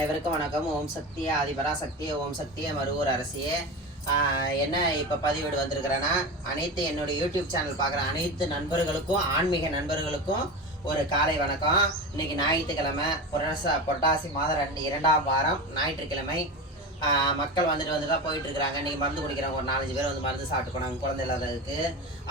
அனைவருக்கும் வணக்கம். ஓம் சக்தியே ஆதிபராசக்தியே, ஓம் சக்தியே மருவூர் அரசியே. என்ன இப்போ பதிவிடு வந்திருக்கிறேன்னா, அனைத்து என்னுடைய யூடியூப் சேனல் பார்க்குற அனைத்து நண்பர்களுக்கும், ஆன்மீக நண்பர்களுக்கும் ஒரு காலை வணக்கம். இன்னைக்கு ஞாயிற்றுக்கிழமை, புரட்டாசி மாதம் 2ஆம் வாரம் ஞாயிற்றுக்கிழமை. மக்கள் வந்துட்டு தான் போயிட்டுருக்குறாங்க. இன்றைக்கி மருந்து குடிக்கிறவங்க ஒரு 4-5 பேர் வந்து மருந்து சாப்பிட்டு போனாங்க, குழந்தை இல்லாததுக்கு.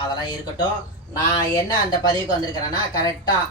அதெல்லாம் இருக்கட்டும். நான் என்ன அந்த பதிவுக்கு வந்திருக்கிறேன்னா, கரெக்டாக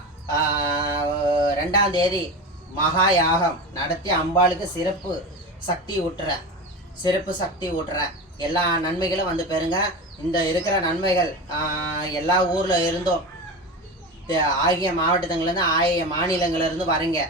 2ஆம் தேதி மகா யாகம் நடத்தி அம்பாளுக்கு சிறப்பு சக்தி ஊட்டுறேன். எல்லா நன்மைகளும் வந்து பெறுங்க. இந்த இருக்கிற நன்மைகள் எல்லா ஊரில் இருந்தும், ஆகிய மாவட்டத்துலேருந்து ஆகிய மாநிலங்கள்லேருந்து வரீங்க,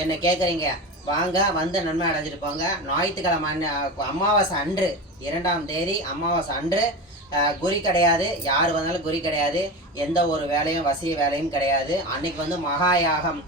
என்னை கேட்குறீங்க, வாங்க வந்து நன்மை அடைஞ்சிட்டு போங்க. ஞாயிற்றுக்கிழமை அமாவாசை அன்று 2ஆம் தேதி அமாவாசை அன்று குறி கிடையாது, யார் வந்தாலும் குறி கிடையாது, எந்த ஒரு வேலையும் வசிய வேலையும் கிடையாது. அன்னைக்கு வந்து மகா யாகம்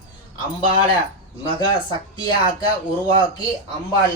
அம்பாளை மக சக்தியாக்க உருவாக்கி அம்பாள்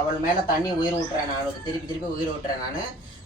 அவள் மேலே தண்ணி உயிர் ஊட்டுறேன். நான் அவளுக்கு திருப்பி உயிர் ஊட்டுறேன். நான்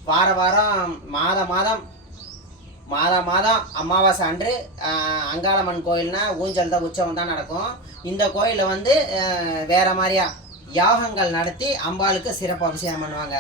வாரம் மாதம் அமாவாசை அன்று அங்காளம்மன் கோயில்னா ஊஞ்சல் தான், உற்சவம் தான் நடக்கும். இந்த கோயிலில் வந்து வேறு மாதிரியா யாகங்கள் நடத்தி அம்பாளுக்கு சிறப்பு அபிஷேகம் பண்ணுவாங்க.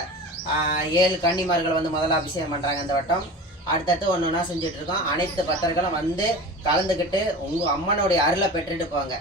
7 கன்னிமார்கள் வந்து முதல்ல அபிஷேகம் பண்ணுறாங்க இந்த வட்டம். அடுத்தடுத்து ஒன்று ஒன்றா செஞ்சிட்ருக்கோம். அனைத்து பக்தர்களும் வந்து கலந்துக்கிட்டு உங்கள் அம்மனுடைய அருளை பெற்றுட்டு போங்க.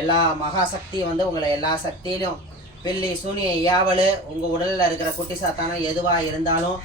எல்லா மகாசக்தியும் வந்து உங்களை எல்லா சக்தியிலும் பில்லி சூனிய யாவல் உங்கள் உடலில் இருக்கிற குட்டி சாத்தானம் எதுவாக இருந்தாலும்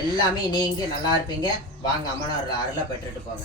எல்லாமே நீங்கள் நல்லா இருப்பீங்க. வாங்க அம்மனோட அருளை பெற்றுட்டு போங்க.